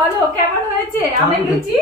বলো কেমন হয়েছে আমের লুচি?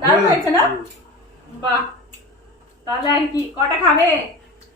দারুণ হয়েছে না? বাহ, তাহলে আর কি কটা খাবে?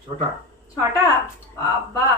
ছটা। বাবা।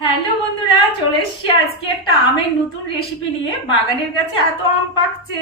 হ্যালো বন্ধুরা, চলে এসছি আজকে একটা আমের নতুন রেসিপি নিয়ে। বাগানের কাছে এত আম পাকছে,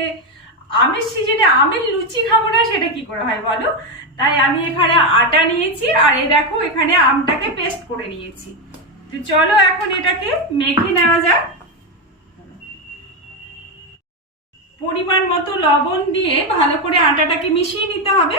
আমের সিজনে আমের লুচি খাবো না সেটা কি করে হয় বলো? তাই আমি এখানে আটা নিয়েছি আর এই দেখো এখানে আমটাকে পেস্ট করে নিয়েছি। তো চলো এখন এটাকে মেখে নেওয়া যাক। পরিমাণ মতো লবণ দিয়ে ভালো করে আটাটাকে মিশিয়ে নিতে হবে।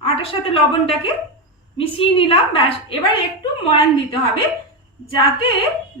আটার সাথে লবণটাকে মিশিয়ে নিলাম, ব্যাস। এবার একটু ময়ান দিতে হবে যাতে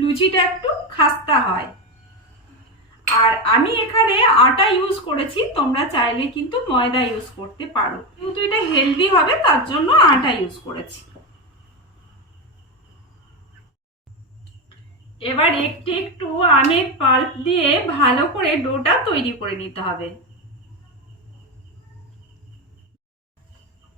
লুচিটা একটু খাস্তা হয়। আর আমি এখানে আটা ইউজ করেছি, তোমরা চাইলে কিন্তু ময়দা ইউজ করতে পারো, কিন্তু এটা হেলদি হবে তার জন্য আটা ইউজ করেছি। এবার একটু একটু আমের পাল্প দিয়ে ভালো করে ডোটা তৈরি করে নিতে হবে।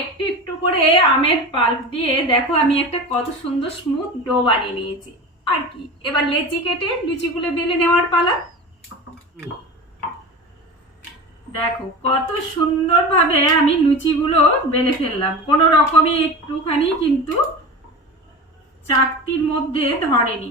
একটু একটু করে আমের পাল্প দিয়ে দেখো আমি একটা কত সুন্দর স্মুথ ডো বানিয়ে নিয়েছি। আর কি, এবার লেচি কেটে লুচিগুলো বেলে নেওয়ার পালা। দেখো কত সুন্দরভাবে আমি লুচিগুলো বেলে ফেললাম, কোনো রকমই একটুখানি কিন্তু চাকতির মধ্যে ধরেনি,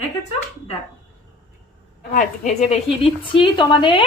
দেখেছো? দেখো ভেজে দেখিয়ে দিচ্ছি তোমাদের।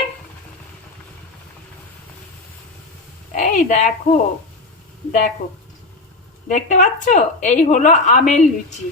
এই দেখো দেখো, দেখতে পাচ্ছ? এই হলো আমের লুচি।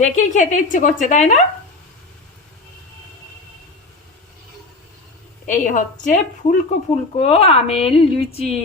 দেখেই খেতে ইচ্ছে করছে, তাই না? এই হচ্ছে ফুলকো ফুলকো আমের লুচি।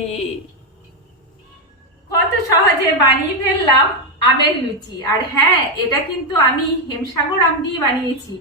কত সহজে বানিয়ে ফেললাম আমের লুচি। আর হ্যাঁ, এটা কিন্তু আমি হেমসাগর আম দিয়ে বানিয়েছি,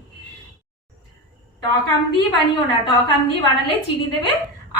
টক আম দিয়ে বানিও না। টক আম দিয়ে বানালে চিনি দেবে।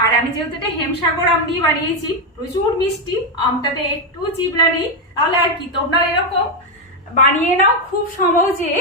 আর আমি যেহেতু এটা হেমসাগর আম দিয়ে বানিয়েছি, প্রচুর মিষ্টি, আমটাতে একটু চিবড়া নেই। তাহলে আর কি, তোমরা এরকম বানিয়ে নাও খুব সহজে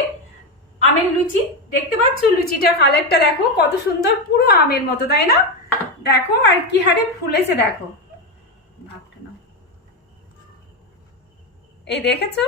আমের লুচি। দেখতে পাচ্ছ লুচিটা কালারটা দেখো কত সুন্দর, পুরো আমের মতো, তাই না? দেখো আর কি হারে ফুলেছে, দেখো ভাবটা না। এই দেখেছো,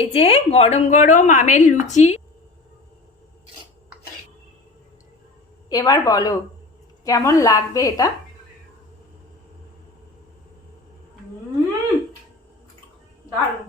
এই যে গরম গরম আমের লুচি। এবার বলো কেমন লাগবে এটা? দারুণ,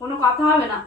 কোনো কথা হবে না।